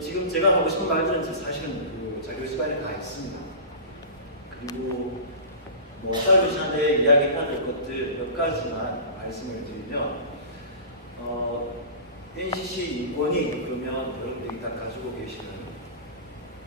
지금 제가 하고 싶은 말들은 사실은 자기 시간에 다 있습니다. 그리고 짧은 시간 내에 이야기해야 될 것들 몇 가지만 말씀을 드리면, NCC 인권이 그러면 여러분들이 다 가지고 계시는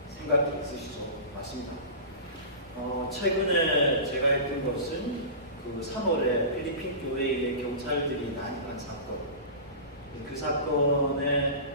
생각이 있으시죠? 맞습니다. 최근에 제가 했던 것은 3월에 필리핀 교회의 경찰들이 난입한 사건, 그 사건에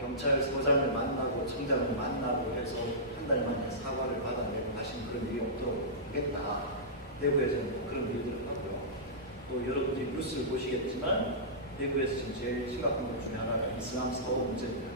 경찰서장을 만나고 청장을 만나고 해서 한 달 만에 사과를 받아내고 다시는 그런 일이 없도록 하겠다. 대구에서는 그런 일들을 하고요. 또 여러분들이 뉴스를 보시겠지만 대구에서 지금 제일 심각한 것 중에 하나가 이슬람 사원 문제입니다.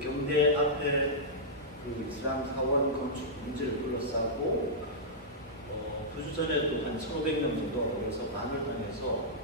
경대 앞에 이슬람 사원 건축 문제를 둘러싸고 2주 전에도 한 1,500명 정도가 모여서 만월당에서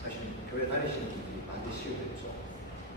사실 교회 다니시는 분들이 반드시 시위했죠.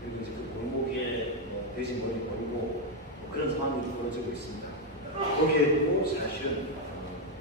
그리고 이제 그 골목에 돼지 머리 버리고 그런 상황들이 벌어지고 있습니다. 거기에도 사실은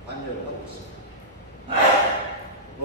반대를 하고 있습니다.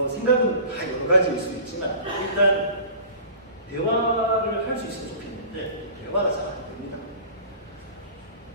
생각은 다 여러 가지일 수 있지만 일단 대화를 할 수 있으면 좋겠는데 대화가 잘 안 됩니다.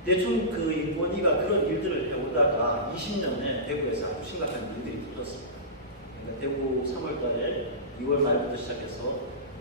대충 인권위가 그런 일들을 해오다가 20년에 대구에서 아주 심각한 일들이 터졌습니다. 그러니까 대구 3월달에 2월 말부터 시작해서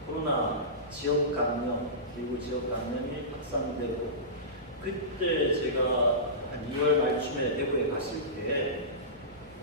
코로나 지역 감염, 그리고 지역 감염이 확산되고, 그때 제가 한 2월 말쯤에 대구에 갔을 때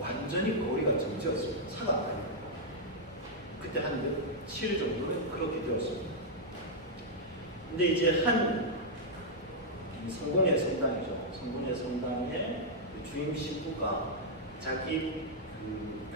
완전히 거리가 정지였습니다. 차가 안 다니고. 그때 한 7일 정도 그렇게 되었습니다. 근데 이제 한 성공의 성당이죠. 성공의 성당의 주임 신부가 자기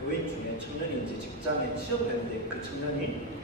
교인 중에 청년이 이제 직장에 취업을 했는데 그 청년이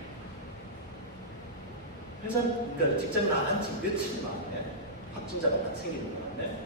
그러니까 직장 나간 지 며칠 만에 확진자가 딱 생기는 바람에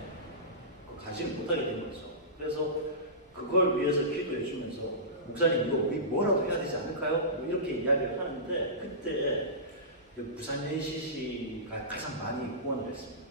가지를 못하게 된 거죠. 그래서 그걸 위해서 기도해 주면서 목사님 이거 우리 뭐라도 해야 되지 않을까요? 이렇게 이야기를 하는데 그때 부산 NCC가 가장 많이 후원을 했습니다.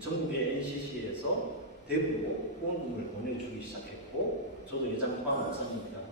전국의 NCC에서 대구로 후원금을 보내주기 시작했고, 저도 예장 포함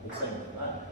목사님이지만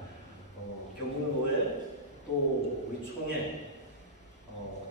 경북로에 또 우리 총회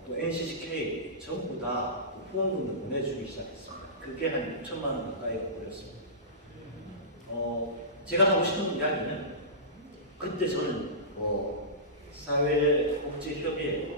또 NCCK 전부 다 후원금을 보내주기 시작했습니다. 그게 한 6천만 원 가까이 오르였습니다. 제가 하고 싶은 이야기는 그때 저는 사회복지협의회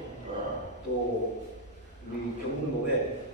또 우리 경북로에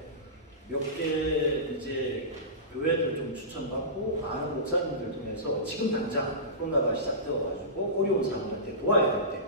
몇 개 이제 교회들 좀 추천받고 많은 목사님들 통해서 지금 당장 코로나가 시작되어가지고 어려운 사람들한테 도와야 될 때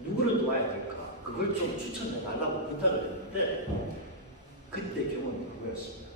누구를 도와야 될까 그걸 좀 추천해 달라고 부탁을 했는데 그때 경험이 그거였습니다.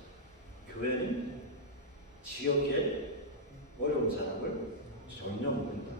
교회는 지역의 어려운 사람을 전혀 모른다.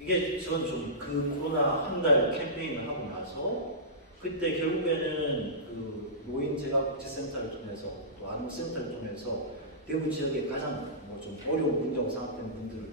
이게 저는 좀 코로나 한 달 캠페인을 하고 나서 그때 결국에는 노인 재가복지센터를 통해서 또 안무센터를 통해서 대구 지역에 가장 좀 어려운 문제 상황된 분들,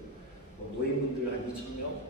노인분들 한 2,000명,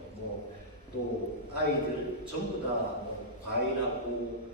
또 아이들 전부 다 과일하고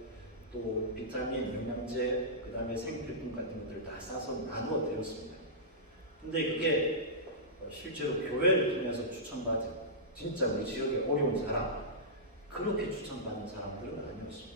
또 비타민, 영양제, 그 다음에 생필품 같은 것들을 다 싸서 나누어 드렸습니다. 근데 그게 실제로 교회를 통해서 추천받은 진짜 우리 지역의 어려운 사람, 그렇게 추천받은 사람들은 아니었습니다.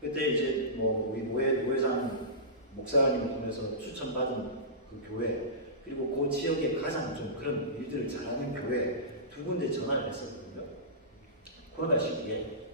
그때 이제 우리 모회장 목사님을 통해서 추천받은 그 교회, 그리고 그 지역에 가장 좀 그런 일들을 잘하는 교회 두 군데 전화를 했었거든요. 코로나 시기에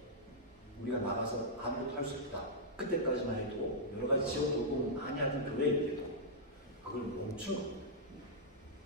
우리가 나가서 아무것도 할 수 없다. 그때까지만 해도 여러 가지 지역 돌봄을 많이 하던 교회인데도 그걸 멈춘 겁니다.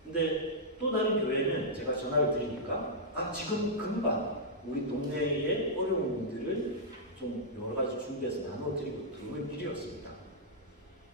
근데 또 다른 교회는 제가 전화를 드리니까 지금 금방 우리 동네의 어려운 분들을 좀 여러 가지 준비해서 나눠드리고 들어올 일이었습니다.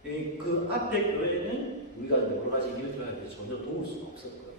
그 앞에 교회는 우리가 여러 가지 일들을 할 때 전혀 도울 수가 없었고요.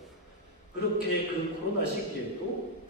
그렇게 그 코로나 시기에도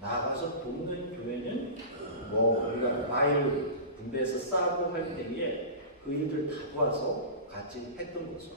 나가서 돕는 교회는 우리가 과일 분배해서 싸고 할 때에 그 일들 다 도와서 같이 했던 거죠.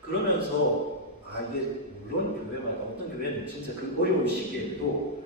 그러면서 이게 물론 교회마다 어떤 교회는 진짜 그 어려운 시기에도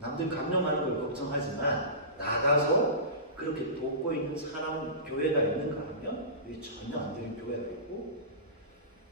남들 감염하는 걸 걱정하지만 나가서 그렇게 돕고 있는 사람 교회가 있는가 하면 이게 전혀 안 되는 교회가 있고,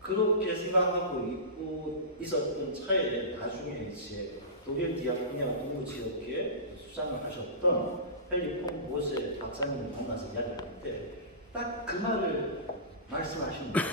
그렇게 생각하고 있고 있었던 차에 나중에 이제 독일 디아코니아 동부 지역의 수장 수상을 하셨던 헬리폼 보세 박사님을 만나서 이야기를 하는데 딱 그 말을 말씀하시는 거예요.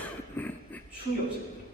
충격적이에요.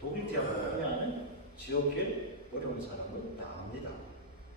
독일 대학을 하면 지역에 어려운 사람을 낳습니다.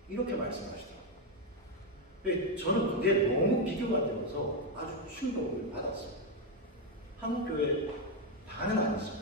이렇게 말씀하시더라고요. 저는 그게 너무 비교가 되어서 아주 충격을 받았어요. 한국 교회 반은 아니죠.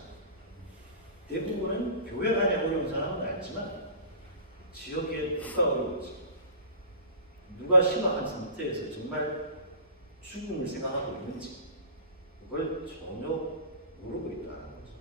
대부분은 교회 안에 어려운 사람은 알지만 지역에 누가 어려운지, 누가 심각한 상태에서 정말 죽음을 생각하고 있는지 그걸 전혀 모르고 있다는 거죠.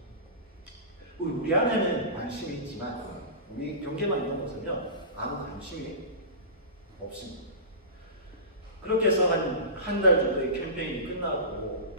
우리 안에는 관심이 있지만 우리 경계만 넘어서면 아무 관심이 없습니다. 그렇게 해서 한 달 정도의 캠페인이 끝나고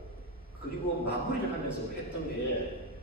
그리고 마무리를 하면서 했던 게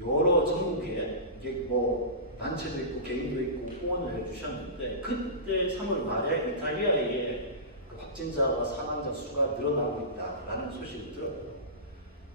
여러 전국에 이게 뭐 단체도 있고 개인도 있고 후원을 해주셨는데 그때 3월 말에 이탈리아의 그 확진자와 사망자 수가 늘어나고 있다라는 소식을 들었고요.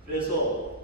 그래서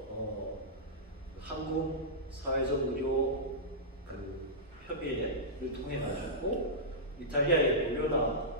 한국 사회적 의료 그 협의회를 통해 가지고 이탈리아의 보려나하고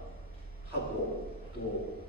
또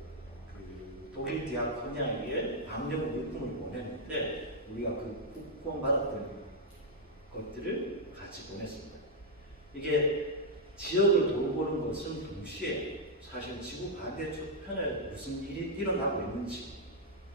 그 독일 대학 코냐에 방역 물품을 보냈는데 우리가 그 후원 받았던 것들을 같이 보냈습니다. 이게 지역을 돌보는 것은 동시에 사실 지구 반대편에 무슨 일이 일어나고 있는지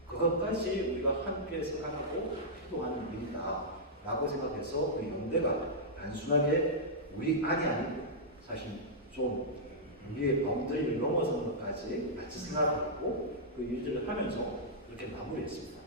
그것까지 우리가 함께 생각하고 행동하는 일이다 라고 생각해서 그 연대가 단순하게 우리 안이 아니고 사실 좀 우리의 바운더리를 넘어서는 것까지 같이 생각하고 그 일들을 하면서 이렇게 마무리했습니다.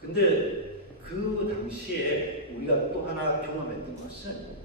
근데 그 당시에 우리가 또 하나 경험했던 것은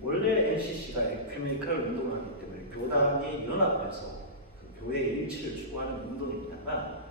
원래 NCC가 에큐메니컬 운동을 하기 때문에 교단이 연합해서 그 교회의 일치를 추구하는 운동입니다만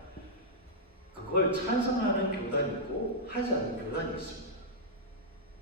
그걸 찬성하는 교단이 있고 하지 않는 교단이 있습니다.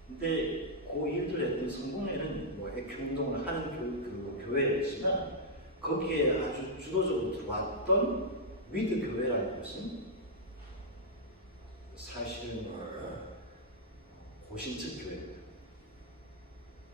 근데 그 일들 했던 성공회는 뭐 에큐 운동을 하는 그 교회였지만 거기에 아주 주도적으로 들어왔던 위드 교회라는 것은 사실은 고신측 교회입니다.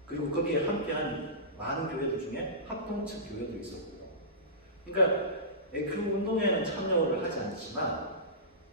그리고 거기에 함께한 많은 교회들 중에 합동측 교회도 있었고요. 그러니까 에큐 운동에는 참여를 하지 않지만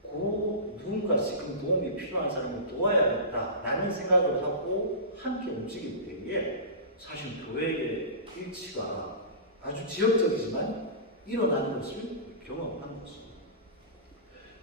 누군가 지금 도움이 필요한 사람을 도와야겠다라는 생각을 하고 함께 움직일 때에 사실 교회의 일치가 아주 지역적이지만 일어나는 것을 경험한 것입니다.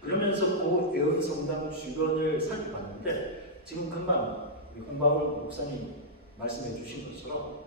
그러면서 그 애원성당 주변을 살펴봤는데 지금 금방 홍바울 목사님 말씀해 주신 것처럼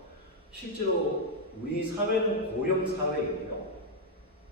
실제로 우리 사회는 고령 사회이고요.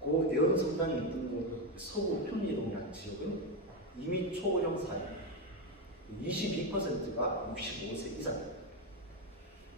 그 애원성당이 있던 곳 서구 편리동이라는 지역은 이미 초고령 사회입니다. 22%가 65세 이상입니다.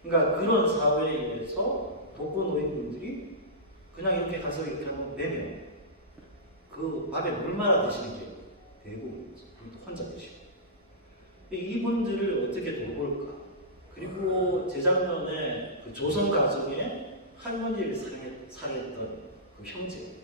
그러니까 그런 사회에서 독거노인분들이 그냥 이렇게 가서 이렇게 하면 4명 그 밥에 물 말아 드시는 게 대부분 혼자 드시고 이분들을 어떻게 돌볼까? 그리고 재작년에 그 조선 가정에 할머니를 살해했던 그 형제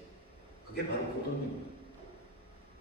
그게 바로 고동입니다.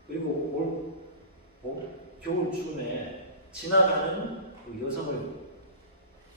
그리고 겨울쯤에 지나가는 그 여성을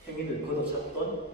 행위를 거듭했던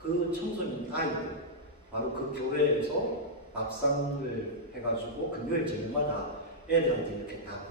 그 청소년 아이들 바로 그 교회에서 밥상을 해가지고 금요일 저녁마다 애들한테 이렇게 다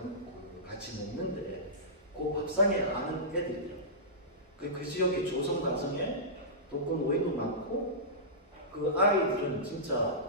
같이 먹는데 그 밥상에 아는 애들이요. 그 지역의 조선 가정에 독거노인도 많고 그 아이들은 진짜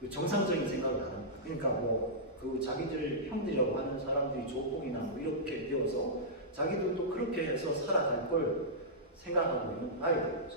그 정상적인 생각을 안 합니다. 그러니까 뭐 그 자기들 형들이라고 하는 사람들이 조폭이나 뭐 이렇게 되어서 자기들도 그렇게 해서 살아갈 걸 생각하고 있는 아이들이죠.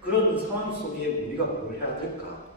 그런 상황 속에 우리가 뭘 해야 될까?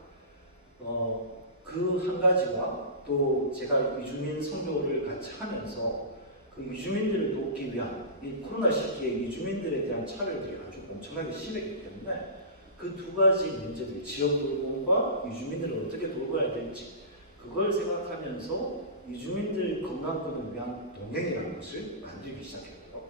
그 한 가지와 또 제가 이주민 선교를 같이 하면서 그 이주민들을 돕기 위한 이 코로나 시기에 이주민들에 대한 차별들이 아주 엄청나게 심했기 때문에 그 두 가지 문제들, 지역 돌봄과 이주민들을 어떻게 돌봐야 될지 그걸 생각하면서 이주민들 건강권을 위한 동행이라는 것을 만들기 시작했고요.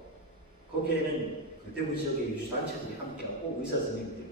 거기에는 그 대구 지역의 이주단체들이 함께하고 의사 선생님들,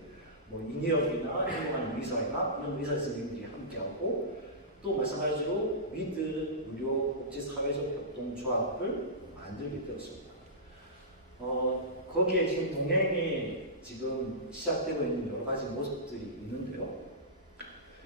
뭐 인이협이나 행동하는 의사나 그런 의사 선생님들이 함께하고 또 마찬가지로 위드 의료 복지 사회적 협동 조합을 만들게 되었습니다. 거기에 지금 동행이 지금 시작되고 있는 여러 가지 모습들이 있는데요.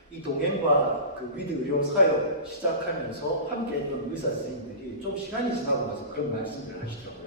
이 동행과 그 위드 의료 사역 시작하면서 함께 했던 의사 선생님들이 좀 시간이 지나고 나서 그런 말씀을 하시더라고요.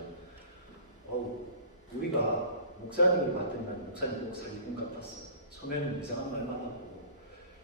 우리가 목사님을 봤더니 목사님 꼭 사기꾼 같았어. 처음에는 이상한 말만 하고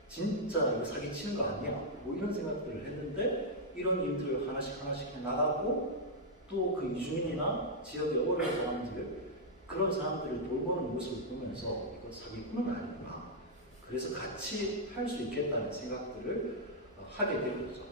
진짜 이거 사기치는 거 아니야? 뭐 이런 생각들을 했는데 이런 일들을 하나씩 해나가고 또 그 이주민이나 지역의 어려운 사람들 그런 사람들을 돌보는 모습을 보면서 이거 사기꾼은 아니구나. 그래서 같이 할 수 있겠다는 생각들을 하게 된 거죠.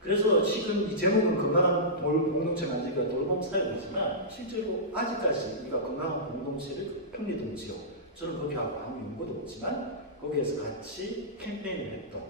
그래서 지금 이 제목은 건강한 공동체 만들기가 돌봄 사역이지만 실제로 아직까지 우리가 건강한 공동체를 평리동 지역 저는 거기하고 아무 연고도 없지만 거기에서 같이 캠페인을 했던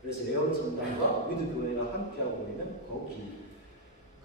그래서 애원 성당과 위드 교회가 함께하고 있는 거기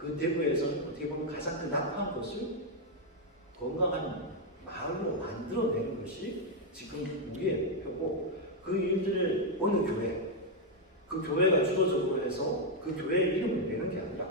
그 대구에서 어떻게 보면 가장 그 낙한 것을 건강한 마을로 만들어내는 것이 지금 우리의 목표고 그 일들을 어느 교회 그 교회가 주도적으로 해서 그 교회의 이름을 내는 게 아니라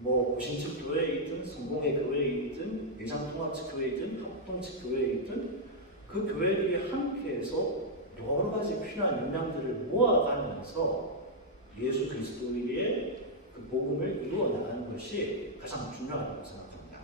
뭐 고신측 교회이든 성공회 교회이든 예장통합측 교회이든 합동측 교회이든 그 교회들이 함께해서 여러 가지 필요한 역량들을 모아가면서 예수 그리스도의 그 복음을 이루어 나가는 것이 가장 중요하다고 생각합니다.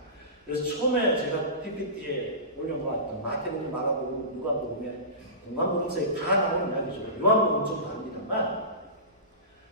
그래서 처음에 제가 PPT에 올려놓았던 마태복음, 마가복음, 누가복음에 공간복음서에 다 나오는 이야기죠. 요한복음은 좀 다릅니다만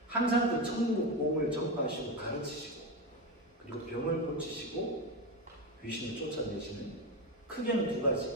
항상 그 천국 복음을 전파하시고 가르치시고 그리고 병을 고치시고 귀신을 쫓아내시는 크게는 두 가지,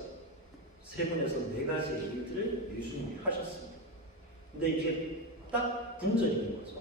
세 분에서 네 가지의 일들을 예수님이 하셨습니다. 근데 이게 딱 분전이 된 거죠.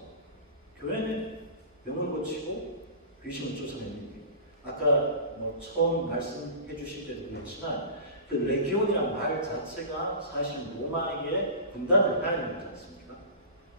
교회는 병을 고치고 귀신을 쫓아내는 일. 아까 뭐 처음 말씀해 주실 때도 그렇지만 그 레기온이라는 말 자체가 사실 로마의 군단을 해야 되지 않습니까?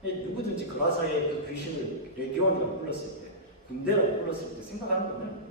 누구든지 그라사의 그 귀신을 레기온이라고 불렀을 때, 군대라고 불렀을 때 생각하는 거는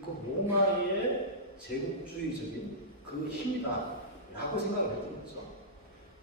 이거 로마의 제국주의적인 그 힘이다라고 생각을 했던 거죠.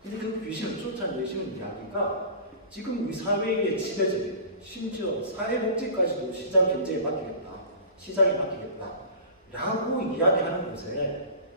근데 그 귀신을 쫓아내시는 이야기가 지금 우리 사회의 지배적인 심지어 사회복지까지도 시장 경제에 맡기겠다, 시장에 맡기겠다 라고 이야기하는 것에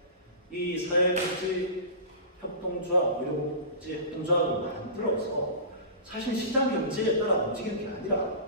이 사회복지 협동조합, 의료복지 협동조합을 만들어서 사실 시장 경제에 따라 움직이는 게 아니라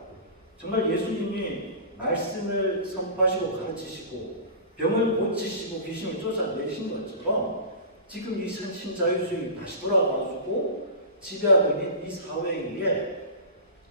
정말 예수님이 말씀을 선포하시고 가르치시고 병을 고치시고 귀신을 쫓아내신 것처럼 지금 이 신자유주의 다시 돌아와가지고 지배하고 있는 이 사회에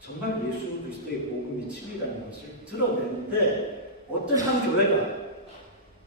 정말 예수 그리스도의 복음이 진리라는 것을 드러내는데 어떤 한 교회가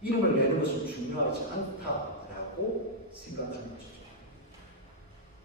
이름을 내는 것은 중요하지 않다라고 생각하는 거죠.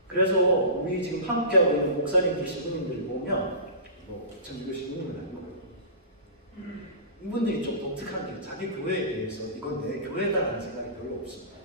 그래서 우리 지금 함께하고 있는 목사님 계시분들 보면 뭐 전주교 신부님은 아니고 이분들이 좀 독특한 게 자기 교회에 대해서 이건 내 교회다라는 생각이 별로 없습니다.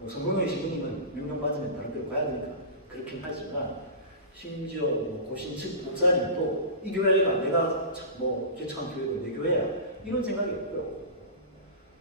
뭐 성공회 신부님은 명령받으면 다른 데로 가야 되니까 그렇긴 하지만 심지어 뭐 고신측 목사님도 이 교회가 내가 뭐 개척한 교회고 내 교회야 이런 생각이 없고요.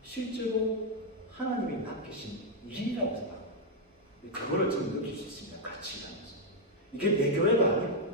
실제로 하나님이 맡기신 일이라고 생각합니다. 그거를 좀 느낄 수 있습니다. 같이 일하면서. 이게 내 교회가 아니고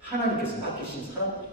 하나님께서 맡기신 사람들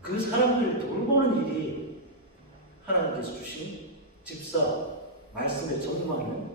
그 사람들을 돌보는 일이 하나님께서 주신 집사, 말씀에 전무하는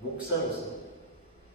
목사로서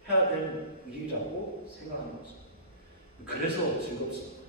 해야 될 일이라고 생각하는 거죠. 그래서 즐겁습니다.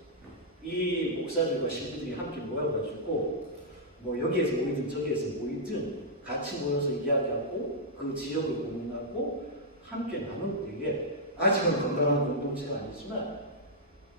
이 목사들과 신부들이 함께 모여가지고 뭐 여기에서 모이든 저기에서 모이든 같이 모여서 이야기하고 그 지역을 고민하고 함께 나누는 되게 아직은 건강한 공동체가 아니지만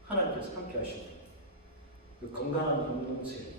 하나님께서 함께 하시고 그 건강한 공동체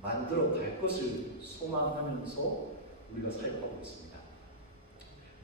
만들어 갈 것을 소망하면서 우리가 사역하고 있습니다.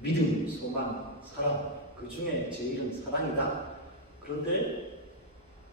믿음, 소망, 사랑 그 중에 제일은 사랑이다. 그런데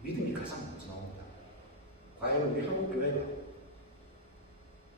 믿음이 가장 먼저 나옵니다. 과연 우리 한국교회가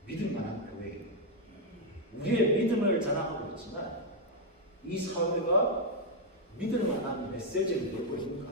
믿을 만한 교회예요. 우리의 믿음을 자랑하고 있지만 이 사회가 믿을 만한 메시지를 내고 있는가?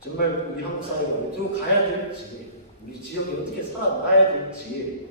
정말 우리 한국 사회가 어디로 가야 될지, 우리 지역이 어떻게 살아나야 될지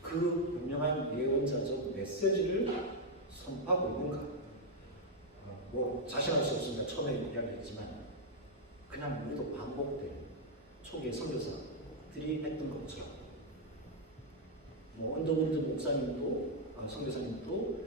그 분명한 예언자적 메시지를 선포하고 있는가? 뭐 자신할 수 없으니까 처음에 이야기했지만 그냥 우리도 반복된 초기의 선교사들이 했던 것처럼 뭐 언더우드 목사님도 선교사님도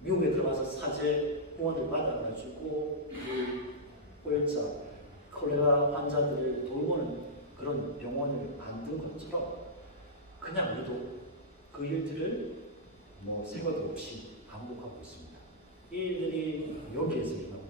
미국에 들어가서 사제 후원을 받아가지고 그 고혈자, 콜레라 환자들을 돌보는 그런 병원을 만든 것처럼 그냥 우리도 그 일들을 뭐 생각 없이 반복하고 있습니다. 이 일들이 여기에서 일어나고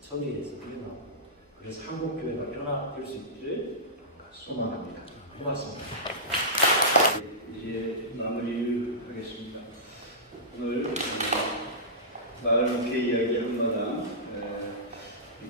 저기에서 일어나고 그래서 한국교회가 변화될 수 있기를 소망합니다. 고맙습니다. 이제 마무리를 하겠습니다. 오늘 마을 목회 이야기 한마당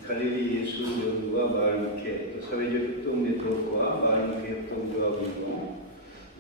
갈릴리 예수 연구와 마을 목회, 또 사회적 협동 네트워크와 마을 목회 협동조합 운동,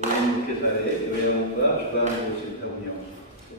노인 목회사의 요양원과 주간보호센터 운영,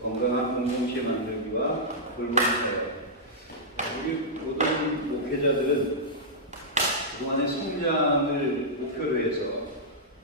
건강한 공동체 만들기와 돌봄 사회. 우리 모든 목회자들은 그동안의 성장을 목표로 해서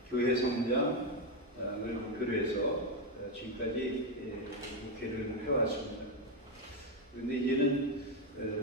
교회 성장을 목표로 해서 지금까지 목회를 해왔습니다. 그런데 이제는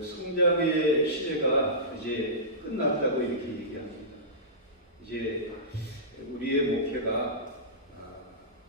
성장의 시대가 이제 끝났다고 이렇게 얘기합니다. 이제 우리의 목회가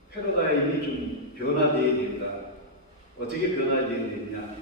패러다임이 좀 변화되어야 된다. 어떻게 변화되어야 되느냐?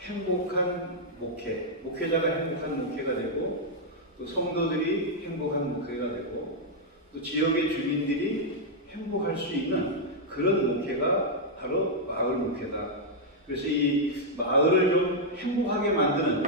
행복한 목회, 목회자가 행복한 목회가 되고, 또 성도들이 행복한 목회가 되고, 또 지역의 주민들이 행복할 수 있는 그런 목회가 바로 마을 목회다. 그래서 이 마을을 좀 행복하게 만드는,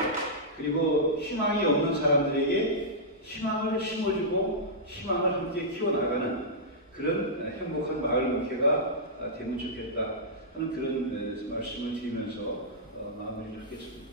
그리고 희망이 없는 사람들에게 희망을 심어주고 희망을 함께 키워나가는 그런 행복한 마을 목회가 되면 좋겠다 하는 그런 말씀을 드리면서 마무리를 하겠습니다.